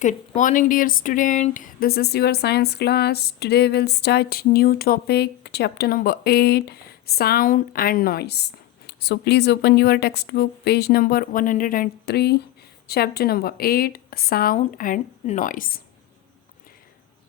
Good morning, dear student. This is your science class. Today we'll start new topic, chapter number 8, sound and noise. So please open your textbook, page number 103, chapter number 8, sound and noise.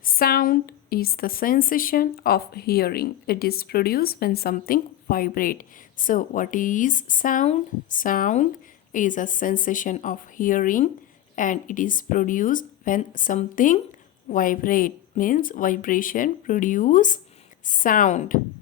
Sound is the sensation of hearing. It is produced when something vibrates. So what is sound? Sound is a sensation of hearing and it is produced when something vibrate, means vibration produce sound.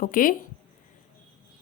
Okay,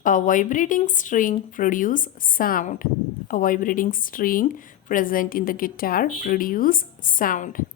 a vibrating string produce sound. A vibrating string present in the guitar produce sound.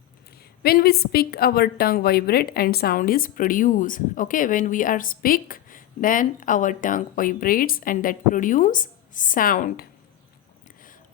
When we speak, our tongue vibrate and sound is produced. Okay, when we are speak, then our tongue vibrates and that produce sound.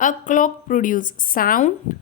A clock produce sound,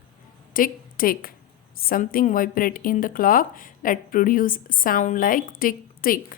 tick tick. Something vibrate in the clock that produce sound like tick tick.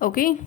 Okay,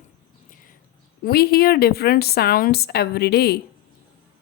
we hear different sounds every day.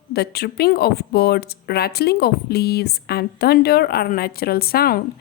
The chirping of birds, rattling of leaves, and thunder are natural sound.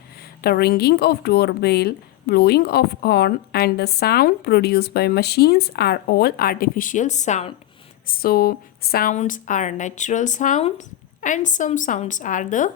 The ringing of doorbell, blowing of horn, and the sound produced by machines are all artificial sound. So sounds are natural sounds and some sounds are the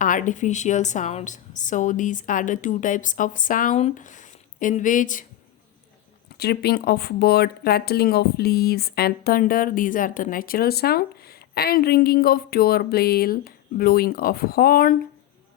artificial sounds. So these are the two types of sound in which chirping of bird, rattling of leaves and thunder, these are the natural sound, and ringing of doorbell, blowing of horn,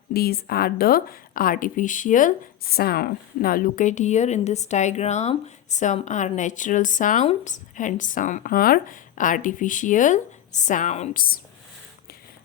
these are the artificial sound. Now look at here in this diagram, some are natural sounds and some are artificial sounds.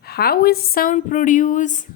How is sound produced?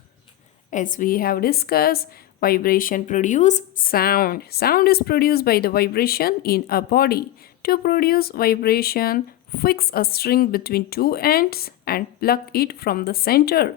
As we have discussed, vibration produce sound. Sound is produced by the vibration in a body. To produce vibration, fix a string between two ends and pluck it from the center.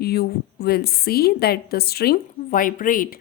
You will see that the string vibrate.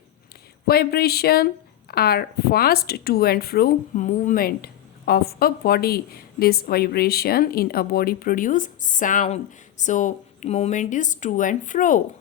Vibration are fast to and fro movement of a body. This vibration in a body produce sound. So movement is to and fro.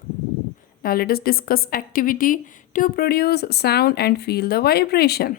Now let us discuss activity to produce sound and feel the vibration.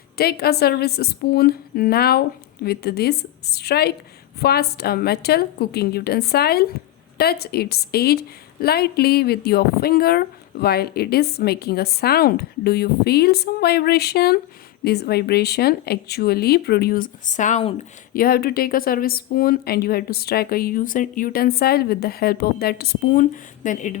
Take a service spoon. Now with this, strike fast a metal cooking utensil. Touch its edge lightly with your finger while it is making a sound. Do you feel some vibration? This vibration actually produce sound. You have to take a service spoon and you have to strike a utensil with the help of that spoon. Then it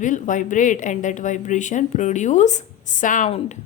will vibrate and that vibration produce sound.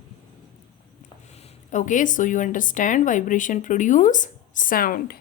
Okay, so you understand vibration produce sound.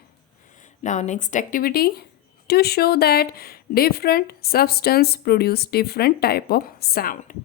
Now next activity, to show that different substance produce different type of sound.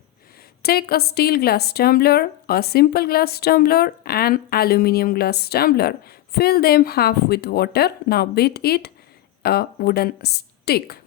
Take a steel glass tumbler, a simple glass tumbler, and aluminium glass tumbler. Fill them half with water. Now beat it a wooden stick.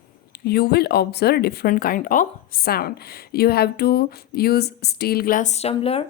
You will observe different kind of sound. You have to use steel glass tumbler,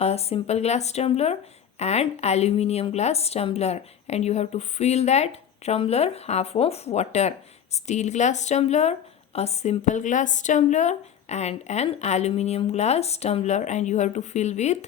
a simple glass tumbler, and aluminium glass tumbler, and you have to fill that tumbler half of water. Steel glass tumbler, a simple glass tumbler, and an aluminium glass tumbler, and you have to fill with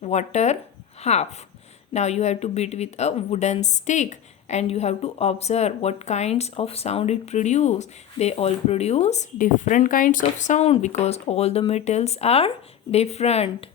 water half. Now you have to beat with a wooden stick and you have to observe what kinds of sound it produce. They all produce different kinds of sound because all the metals are different.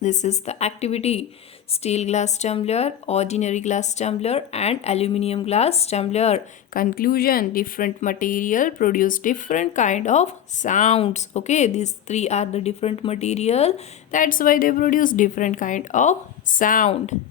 This is the activity. Steel glass tumbler, ordinary glass tumbler, and aluminium glass tumbler. Conclusion, different material produce different kind of sounds. Okay, these three are the different material. That's why they produce different kind of sound.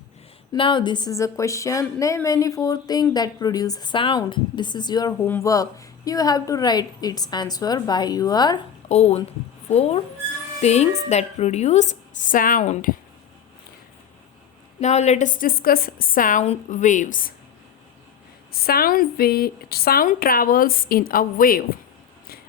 Now this is a question. Name any four things that produce sound. This is your homework. You have to write its answer by your own. Four things that produce sound. Now let us discuss sound waves. Sound travels in a wave.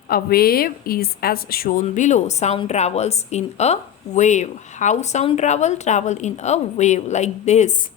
A wave is as shown below. Sound travels in a wave. How sound travel? Travel in a wave like this.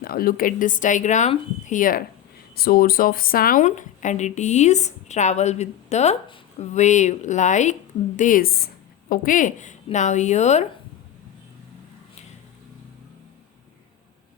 Now look at this diagram here. Source of sound and it is travel with the wave like this. Okay, now here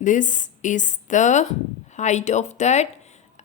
this is the height of that,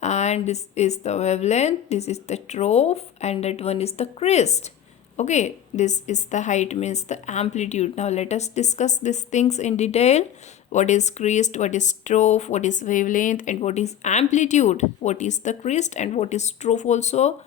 and this is the wavelength, this is the trough, and that one is the crest. Okay, this is the height, means the amplitude. Now let us discuss these things in detail. What is crest, what is trough, what is wavelength, and what is amplitude, what is the crest and what is trough also.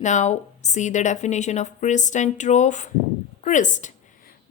Now see the definition of crest and trough. Crest,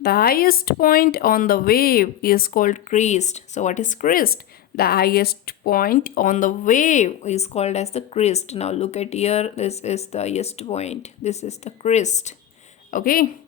the highest point on the wave is called crest. So what is crest? The highest point on the wave is called as the crest. Now look at here, this is the highest point, this is the crest. Okay,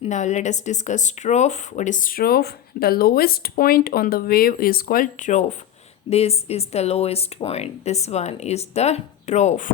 now let us discuss trough. What is trough? The lowest point on the wave is called trough. This is the lowest point, this one is the trough.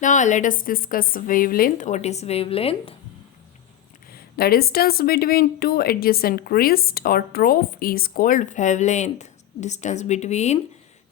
Now let us discuss wavelength. What is wavelength? The distance between two adjacent crests or trough is called wavelength. Distance between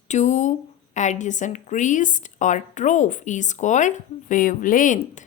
two adjacent crests or trough is called wavelength.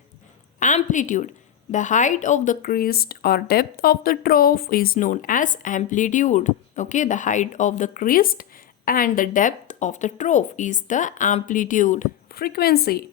Amplitude, the height of the crest or depth of the trough is known as amplitude. Okay, the height of the crest and the depth of the trough is the amplitude. Frequency,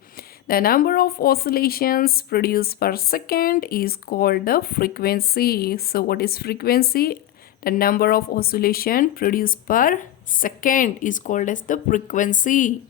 the number of oscillations produced per second is called the frequency. So what is frequency? The number of oscillation produced per second is called as the frequency.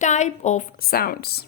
Type of sounds.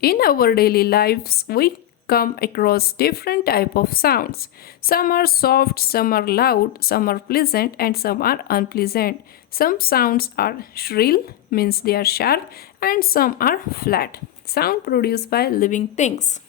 In our daily lives, we come across different type of sounds. Some are soft, some are loud, some are pleasant, and some are unpleasant. Some sounds are shrill, means they are sharp, and some are flat. Sound produced by living things.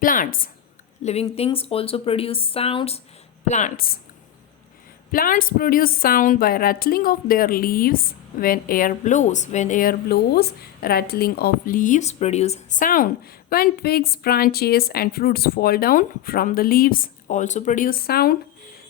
Plants. Living things also produce sounds. Plants. Plants produce sound by rattling of their leaves when air blows. When air blows, rattling of leaves produce sound. When twigs, branches and fruits fall down from the leaves, also produce sound.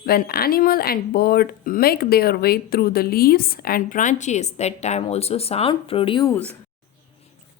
When animal and bird make their way through the leaves and branches, that time also sound produce.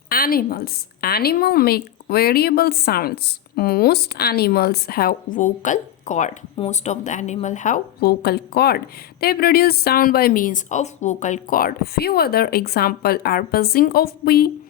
Animals. Animal make variable sounds. Most animals have vocal cord. Most of the animal have vocal cord. They produce sound by means of vocal cord. Few other examples are buzzing of bee,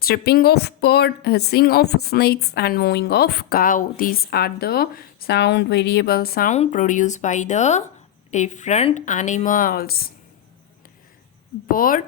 chirping of bird, hissing of snakes, and mooing of cow. These are the sound, variable sound produced by the different animals. Bird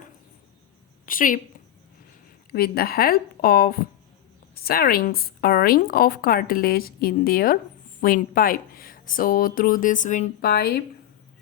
chirp with the help of syrinx, a ring of cartilage in their windpipe. So through this windpipe,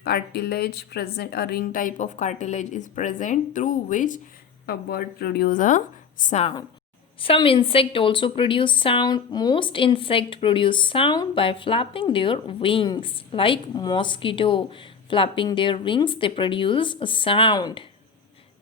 cartilage present, a ring type of cartilage is present through which a bird produces a sound. Some insect also produce sound. Most insect produce sound by flapping their wings, like mosquito. Flapping their wings, they produce a sound.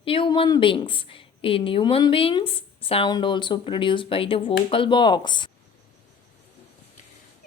Human beings. In human beings, sound also produced by the vocal box.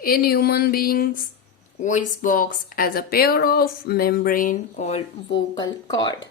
In human beings, voice box has a pair of membrane called vocal cord.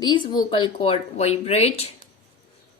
These vocal cord vibrate.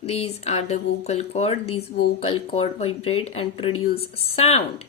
These are the vocal cord. These vocal cord vibrate and produce sound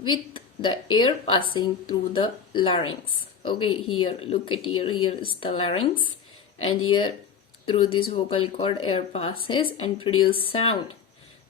with the air passing through the larynx. Okay, here, look at here. Here is the larynx, and here through this vocal cord air passes and produce sound.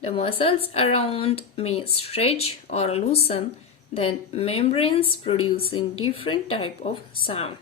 The muscles around may stretch or loosen, then membranes producing different type of sound.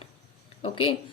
Okay,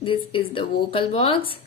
this is the vocal box.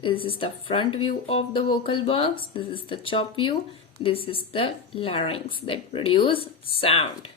This is the front view of the vocal box. This is the top view. This is the larynx that produce sound.